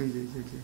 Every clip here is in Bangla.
এই যে এই যে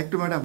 একটু ম্যাডাম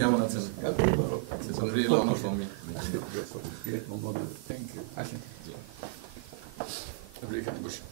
কেমন আছেন? It's a real honor for me. Thank you. আসেন। আপনি এখানে বসুন।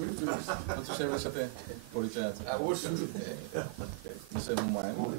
মন্ত্রী সাহেবের সাথে পরিচয় আছে। অবশ্যই। মিস্টার হুমায়ুন।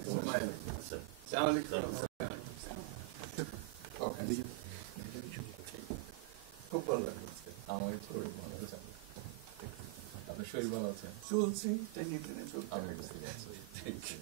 খুব ভালো লাগলো। আমার শরীর ভালো আছে। আপনার শরীর ভালো আছে? চলছে, টেনে টেনে চলছে। আমি বুঝতে পারছি।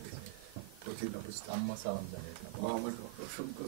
কঠিন অবস্থা। আম্মা সালাম জানিয়ে আমার অসংখ্য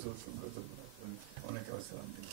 অনেক সালাম দিন।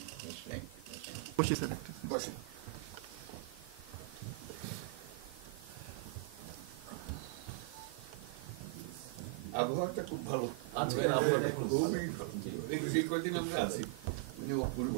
বসি স্যার একটা বসেন। আবহাওয়াটা খুব ভালো। আজকের আবহাওয়াটা খুব ভালো। খুবই ভালো। যে কদিন আমরা আছি অপূর্ব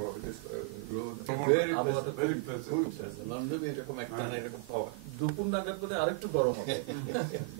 লন্ডনে এরকম একটা না এরকম পাওয়া দুপুর নাগাদ বোধহয় আরেকটু গরম হবে,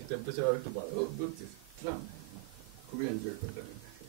টেম্পারেচার আরেকটু বাড়বে। খুবই এনজয় করলাম।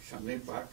সামনে পার্ক,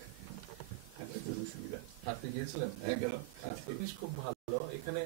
হাঁটার জন্য সুবিধা। হাঁটতে গিয়েছিলেন? হ্যাঁ গেলাম। জিনিস খুব ভালো, এখানে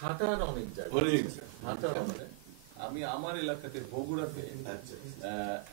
হাঁটার অনেক জায়গা, হাঁটার অনেক। আমি আমার এলাকাতে বগুড়াতে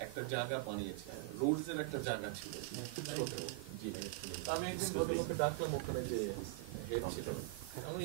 একটা জায়গা বানিয়েছি, রোডস এর একটা জায়গা ছিল ছোট। জি, আমি একদিন ভদ্রলোককে ডাকলাম, ওখানে যে হেড ছিল, আমি